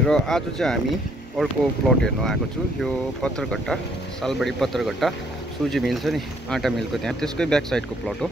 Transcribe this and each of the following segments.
र आज चाहिँ हामी अर्को प्लट हेर्न आएको छु। यो पत्थरघट्टा सालबाडी पत्थरघट्टा सुजी मिल छ नि आटा मिलको त्यहाँ त्यसकै ब्याक साइडको प्लट हो।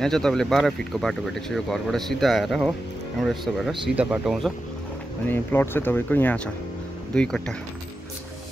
यहाँ चाहिँ तपाईँले 12 फिटको बाटो भेटेको छ। यो घरबाट सिधा आएर हो एउटा यस्तो भएर सिधा बाटो आउँछ। अनि प्लट चाहिँ तपाईँको यहाँ छ 2 कट्ठा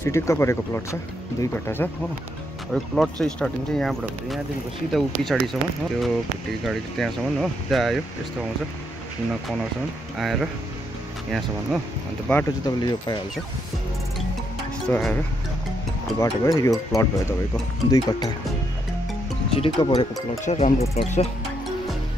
चिटिक्क परेको प्लट छ 2 कट्ठा छ हो। यो प्लट चाहिँ स्टार्टिङ चाहिँ यहाँबाट हुन्छ। यहाँदेखिको सिधा ऊ पछाडिसम्म हो त्यो खुट्टी गाडी त्यहाँसम्म हो त्यहाँ आयो यस्तो आउँछ कुना कर्नरसम्म आएर यहाँसम्म हो। अन्त बाटो चाहिँ तपाईँले यो पाइहाल्छ यस्तो आएर त्यो बाटो भयो। यो प्लट भयो तपाईँको 2 कट्ठा चिटिक्क परेको प्लट छ राम्रो प्लट छ।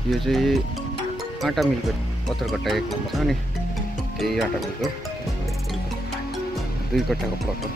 यो चाहिँ आटा मिलको पत्थरघट्टा 1 नम्बर छ नि त्यही आटा मिलको 2 कट्ठाको प्लट हो।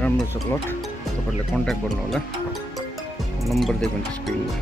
राम्रो छ प्लट तपाईँहरूले कन्ट्याक्ट गर्नु होला नम्बर दिएको हुन्छ स्क्रिनमा।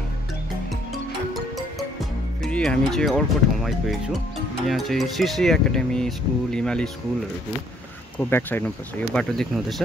फेरि हामी चाहिँ अर्को ठाउँमा आइपुगेको छु। यहाँ चाहिँ सिसी एकाडेमी स्कुल हिमाली स्कुलहरूको ब्याक साइडमा पर्छ। यो बाटो देख्नु हुँदैछ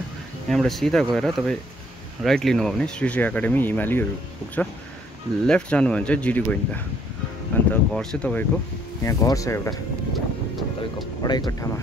यहाँबाट सिधा गएर तपाईँ राइट लिनुभयो भने सिसी एकाडेमी हिमालीहरू पुग्छ। लेफ्ट जानु भने चाहिँ जिडी गोइन्का। अन्त घर चाहिँ तपाईँको यहाँ घर छ एउटा तपाईँको 2.5 कट्ठामा।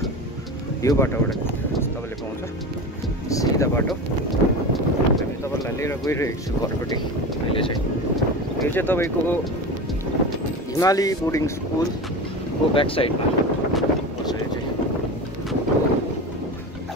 यो बाटोबाट तपाईँले पाउँछ सिधा बाटो। हामी तपाईँलाई लिएर गइरहेको छु घरपट्टि अहिले चाहिँ। यो चाहिँ तपाईँको हिमाली बोर्डिङ स्कुलको ब्याक साइडमा पर्छ। यो चाहिँ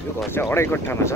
यो घर चाहिँ 2.5 कट्ठामा छ।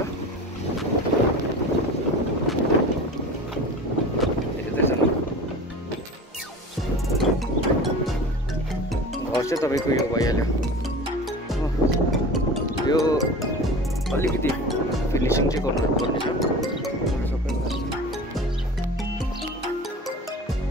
घर चाहिँ तपाईँको यो भइहाल्यो। यो अलिकति फिनिसिङ चाहिँ गर्नुपर्ने छ सबै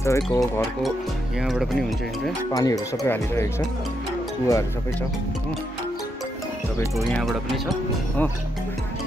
तपाईँको घरको यहाँबाट पनि हुन्छ इन्ट्रेन्स पानीहरू सबै हालिरहेको छ कुवाहरू सबै छ हो। तपाईँको यहाँबाट पनि छ हो।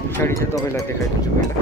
पछाडि चाहिँ तपाईँलाई देखाइदिन्छु पहिला।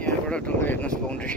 यहाँबाट तपाईँ हेर्नुहोस् बाउन्ड्री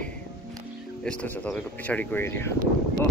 यस्तो छ तपाईँको पछाडिको एरिया हो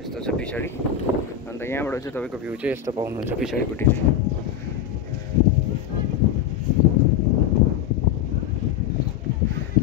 यस्तो छ पछाडि। अन्त यहाँबाट चाहिँ तपाईँको भ्यू चाहिँ यस्तो पाउनुहुन्छ पछाडिपट्टि चाहिँ।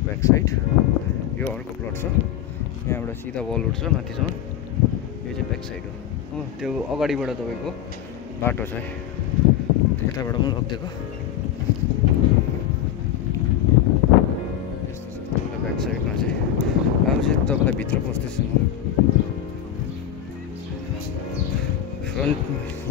ब्याक साइड यो अर्को प्लट छ यहाँबाट सिधा वल उठ्छ माथिसम्म। यो चाहिँ ब्याक साइड हो त्यो अगाडिबाट तपाईँको बाटो छ यताबाट पनि लगिदिएको यस्तो छ तपाईँलाई ब्याक साइडमा चाहिँ। अब चाहिँ तपाईँलाई भित्र पस्दैछु म। फ्रन्ट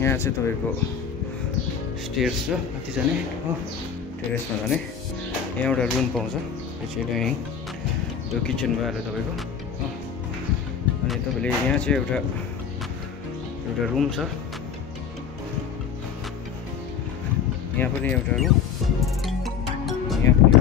यहाँ चाहिँ तपाईँको स्टेयर्स छ माथि जाने हो टेरेसमा जाने। यहाँ एउटा रुम पाउँछ यो चाहिँ यहीँ त्यो किचन भएर तपाईँको हो। अनि तपाईँले यहाँ चाहिँ एउटा रुम छ यहाँ पनि एउटा रुम यहाँ पनि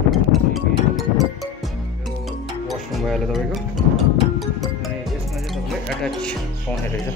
यो वासरुम भइहाल्यो तपाईँको। अनि यसमा चाहिँ तपाईँले एट्याच पाउने रहेछ।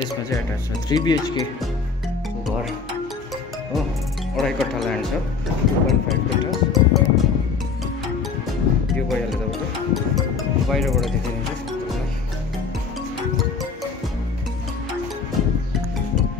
यसमा चाहिँ एट्याच छ 3 BHK घर हो। 2.5 कट्ठा ल्यान्ड छ 2.5 कट्ठा। यो भइहाल्यो तपाईँको। बाहिरबाट देखाइदिन्छु तपाईँलाई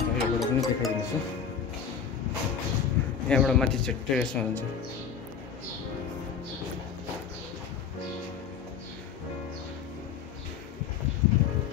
बाहिरबाट पनि देखाइदिन्छु। यहाँबाट माथि चाहिँ टेरेसमा हुन्छ।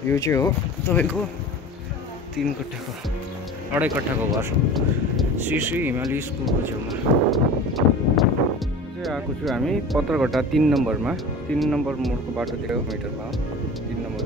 यो चाहिँ हो तपाईँको 3 कट्ठाको 2.5 कट्ठाको घर सिसी हिमाली स्कुलको छेउमा चाहिँ आएको छु हामी। पत्थरघट्टा 3 नम्बरमा 3 नम्बर मोडको बाटो 1 मिटरमा 3 नम्बर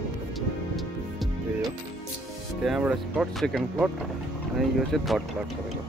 त्यही हो। त्यहाँबाट प्लट सेकेन्ड प्लट अनि यो चाहिँ थर्ड प्लट तपाईँको।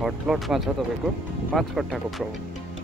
थर्ड प्लटमा छ तपाईँको 5 कट्ठाको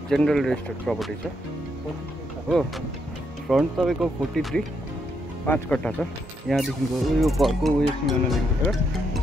जेनरल रेजिस्टर्ड प्रपर्टी छ हो। फ्रन्ट तपाईँको 43 5 कट्ठा छ। यहाँदेखिको उयो घरको उयो सिमानादेखिको लिएर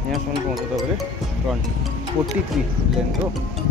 यहाँसम्म पाउँछ तपाईँले फ्रन्ट 43 लेन्थ हो।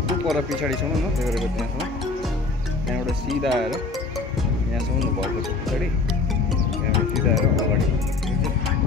त्यो पर पछाडिसम्म न त्यो गरेको त्यहाँसम्म। यहाँबाट सिधा आएर यहाँसम्म घरको पछाडि यहाँबाट सिधा आएर अगाडि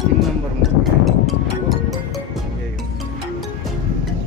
3 नम्बर मोड हो यही हो।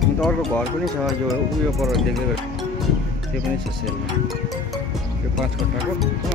अन्त अर्को घर पनि छ यो उयो पर देख्दै गरेको त्यो पनि छ सेलमा यो 5 कट्ठाको हो।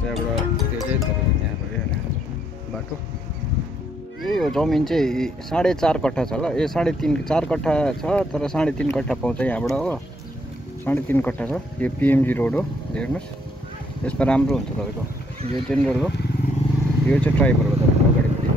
त्यहाँबाट त्यो चाहिँ तपाईँको त्यहाँ भइहाल्यो बाटो। यही हो जमिन चाहिँ 4.5 कट्ठा छ ल। ए 4.5 कट्ठा छ तर 3.5 कट्ठा पाउँछ यहाँबाट हो। 3.5 कट्ठा छ। यो PMG रोड हो हेर्नुहोस्। यसमा राम्रो हुन्छ तपाईँको। यो जेनरल हो यो चाहिँ ट्राइबल हो तपाईँको अगाडिपट्टि।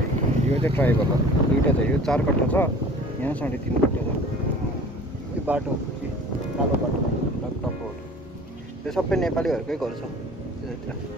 यो चाहिँ ट्राइबल हो, दुईवटा छ, यो 4 कट्ठा छ, यहाँ 3.5 कट्ठा छ। त्यो बाटो कालो बाटो टप रोड त्यो सबै नेपालीहरूकै घर छ त्यतातिर।